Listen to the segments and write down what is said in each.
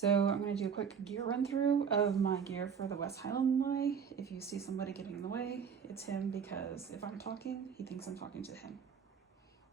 So I'm going to do a quick gear run through of my gear for the West Highland lie. If you see somebody getting in the way, it's him, because if I'm talking, he thinks I'm talking to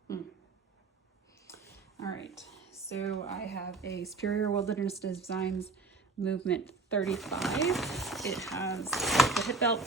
him. Alright, so I have a Superior Wilderness Designs Movement 35. It has the hip belt,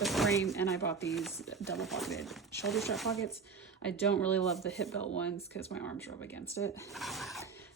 the frame, and I bought these double pocketed shoulder strap pockets. I don't really love the hip belt ones because my arms rub against it.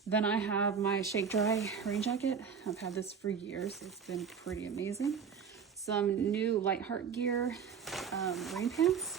Then I have my Shake Dry rain jacket. I've had this for years. It's been pretty amazing. Some new Light Heart Gear rain pants.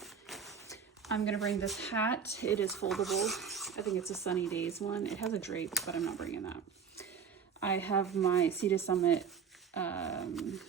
I'm gonna bring this hat. It is foldable. I think it's a Sunny Days one. It has a drape, but I'm not bringing that. I have my Sea to Summit head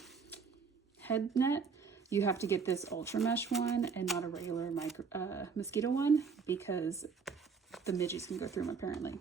net. You have to get this ultra mesh one and not a regular mosquito one because the midges can go through them apparently.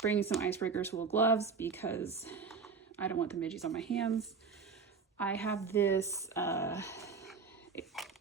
Bringing some Icebreakers wool gloves because I don't want the midges on my hands. I have this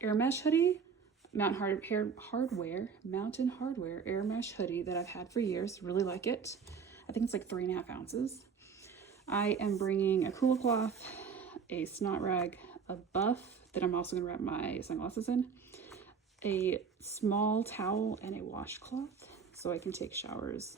air mesh hoodie, Mountain Hardwear air mesh hoodie that I've had for years. Really like it. I think it's like 3.5 ounces. I am bringing a cool cloth, a snot rag, a buff that I'm also gonna wrap my sunglasses in, a small towel, and a washcloth so I can take showers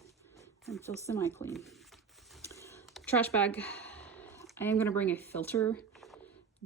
and feel semi-clean. Trash bag. I am gonna bring a filter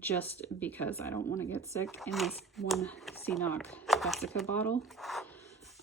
just because I don't want to get sick in this one CNOC Vesica bottle.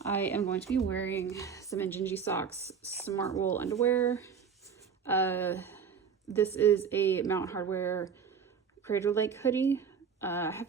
I am going to be wearing some Injinji socks, smart wool underwear. This is a Mountain Hardwear Crater Lake hoodie. I have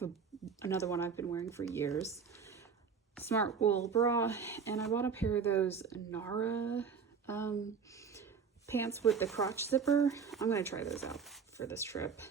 another one I've been wearing for years. Smart wool bra, and I bought a pair of those Nara pants with the crotch zipper. I'm going to try those out for this trip.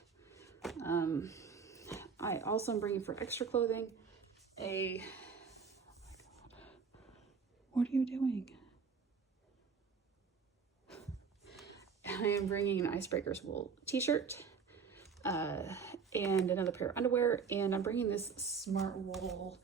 I also am bringing for extra clothing oh my god, what are you doing? I am bringing an Icebreakers wool t-shirt and another pair of underwear, and I'm bringing this smart wool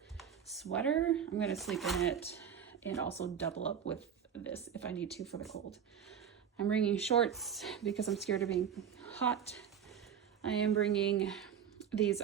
sweater. I'm going to sleep in it and also double up with this if I need to for the cold. I'm bringing shorts because I'm scared of being hot. I am bringing these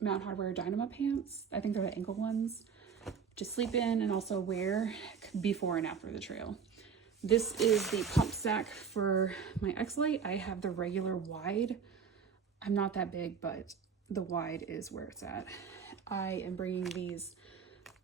Mountain Hardwear Dynamo pants. I think they're the ankle ones to sleep in and also wear before and after the trail. This is the pump sack for my X-Lite. I have the regular wide. I'm not that big, but the wide is where it's at. I am bringing these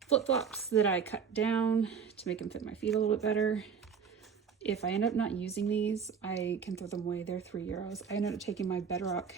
flip-flops that I cut down to make them fit my feet a little bit better. If I end up not using these, I can throw them away. They're €3. I ended up taking my Bedrock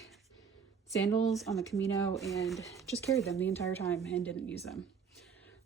sandals on the Camino and just carried them the entire time and didn't use them.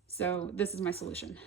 So this is my solution.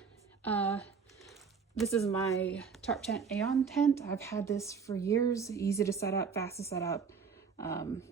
This is my tarp tent Aeon tent. I've had this for years. Easy to set up, fast to set up.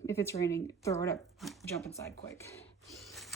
If it's raining, throw it up, jump inside quick.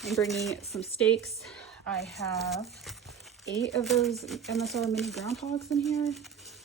I'm bringing some steaks. I have 8 of those MSR mini groundhogs in here.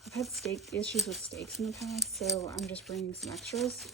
I've had issues with steaks in the past, so I'm just bringing some extras.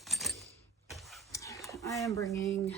I am bringing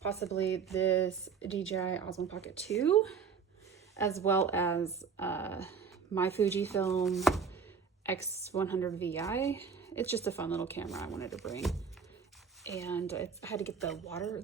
possibly this DJI Osmo Pocket 2, as well as my Fujifilm X100 VI. It's just a fun little camera I wanted to bring. And I had to get the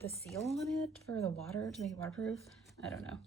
seal on it for the water to make it waterproof. I don't know.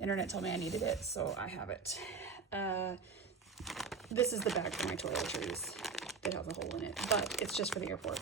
Internet told me I needed it, so I have it. This is the bag for my toiletries. It has a hole in it, but it's just for the airport.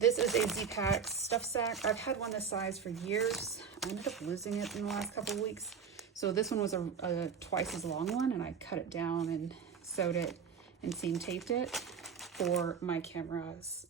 This is a Z-Pack stuff sack. I've had one this size for years. I ended up losing it in the last couple of weeks. So this one was a twice as long one, and I cut it down and sewed it and seam taped it for my cameras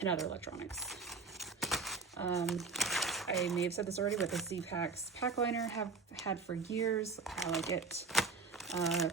and other electronics. I may have said this already, but the Z-Pack's pack liner have had for years. I like it.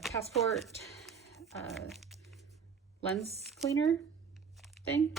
Passport lens cleaner thing.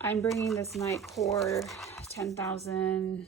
I'm bringing this Night Core 10,000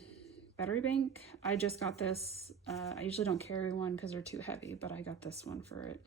battery bank. I just got this. I usually don't carry one because they're too heavy, but I got this one for it.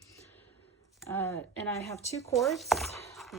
And I have 2 cords,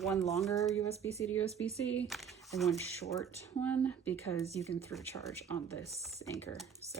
one longer USB-C to USB-C and one short one because you can throw charge on this anchor. So,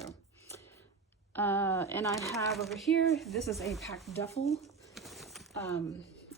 and I have over here, this is a packed duffel.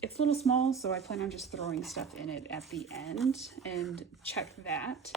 it's a little small, so I plan on just throwing stuff in it at the end and check that,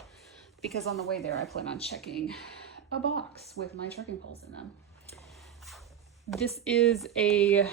because on the way there I plan on checking a box with my trekking poles in them. This is a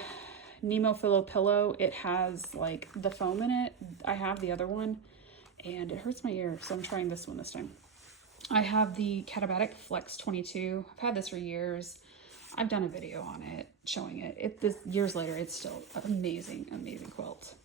Nemo pillow. It has like the foam in it. I have the other one and it hurts my ear, so I'm trying this one this time. I have the Catabatic Flex 22. I've had this for years. I've done a video on it, showing it. This years later, it's still amazing, amazing quilt.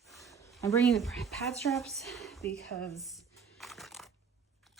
I'm bringing the pad straps because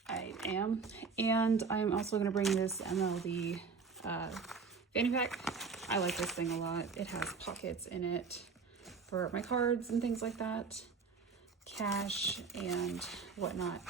I am, and I'm also going to bring this MLB fanny pack. I like this thing a lot. It has pockets in it for my cards and things like that, cash and whatnot.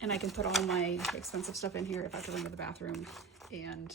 And I can put all my expensive stuff in here if I have to run to the bathroom, and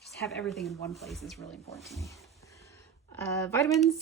just have everything in one place is really important to me. Vitamins,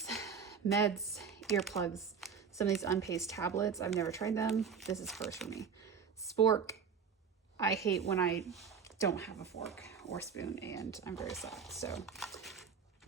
meds, earplugs, some of these unpaced tablets. I've never tried them. This is first for me. Spork. I hate when I don't have a fork or spoon, and I'm very soft. So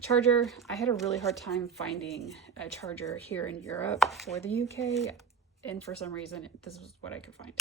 charger. I had a really hard time finding a charger here in Europe for the UK, and for some reason this was what I could find.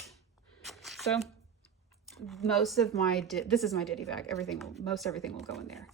So most of my, this is my ditty bag. Most everything will go in there.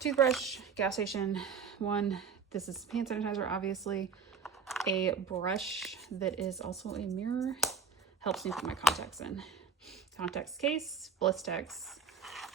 Toothbrush, gas station one. This is hand sanitizer, obviously. A brush that is also a mirror. Helps me put my contacts in. Contacts case, Blistex,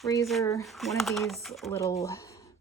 razor, one of these little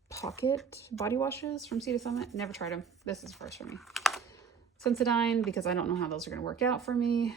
pocket body washes from Sea to Summit. Never tried them. This is first for me. Sensodyne, because I don't know how those are going to work out for me.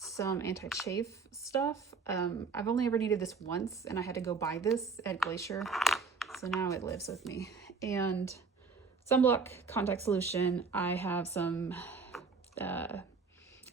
Some anti-chafe stuff. I've only ever needed this once, and I had to go buy this at Glacier, so now it lives with me. And sunblock, contact solution. I have some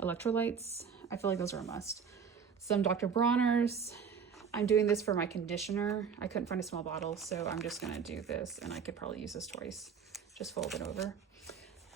electrolytes. I feel like those are a must. Some Dr. Bronner's. I'm doing this for my conditioner. I couldn't find a small bottle, so I'm just gonna do this, and I could probably use this twice. Just fold it over.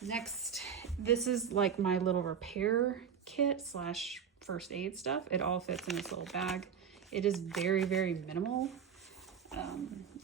Next, this is like my little repair kit slash first aid stuff. It all fits in this little bag. It is very, very minimal.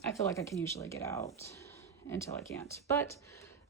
I feel like I can usually get out until I can't. But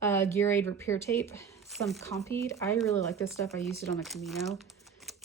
Gear Aid repair tape, some Compeed. I really like this stuff. I used it on the Camino,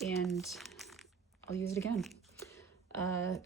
and I'll use it again.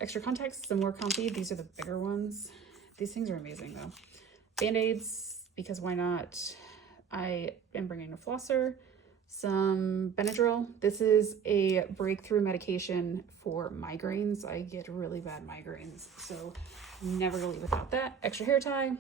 Extra contacts, some more Compeed. These are the bigger ones. These things are amazing though. Band-Aids, because why not? I am bringing a flosser, some Benadryl. This is a breakthrough medication for migraines. I get really bad migraines, so never leave without that. Extra hair tie,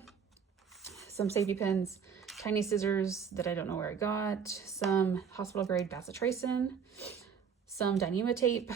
some safety pins, tiny scissors that I don't know where I got, some hospital grade bacitracin, some Dyneema tape.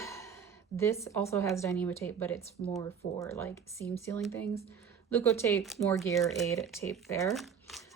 This also has Dyneema tape, but it's more for like seam sealing things. Leuko tape, more Gear Aid tape there.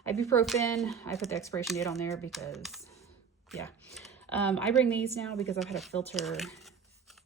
Ibuprofen, I put the expiration date on there because, yeah. I bring these now because I've had a filter,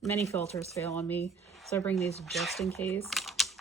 many filters fail on me. So I bring these just in case.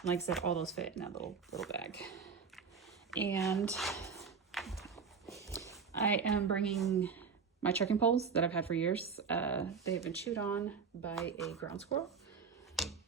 Like I said, all those fit in that little bag. And I am bringing my trekking poles that I've had for years. They have been chewed on by a ground squirrel.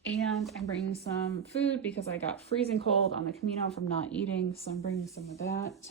And I'm bringing some food because I got freezing cold on the Camino from not eating. So I'm bringing some of that.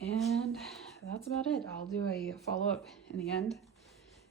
And that's about it. I'll do a follow-up in the end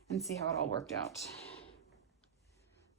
and see how it all worked out.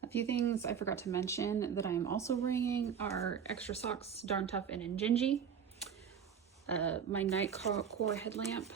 A few things I forgot to mention that I am also bringing are extra socks, Darn Tough and Injinji. My night core headlamp.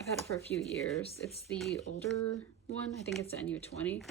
I've had it for a few years. It's the older one. I think it's the NU20.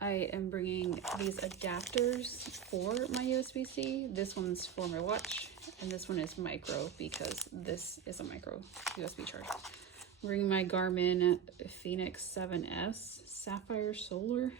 I am bringing these adapters for my USB-C. This one's for my watch, and this one is micro because this is a micro USB charger. I'm bringing my Garmin Phoenix 7S Sapphire Solar.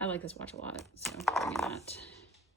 I like this watch a lot, so I'm bringing that.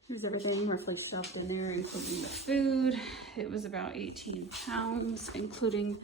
There's everything roughly shoved in there, including the food. It was about 18 pounds, including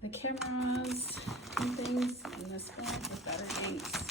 the cameras and things in this bag with battery banks.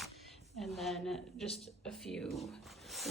And then just a few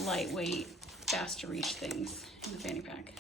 lightweight, fast to reach things in the fanny pack.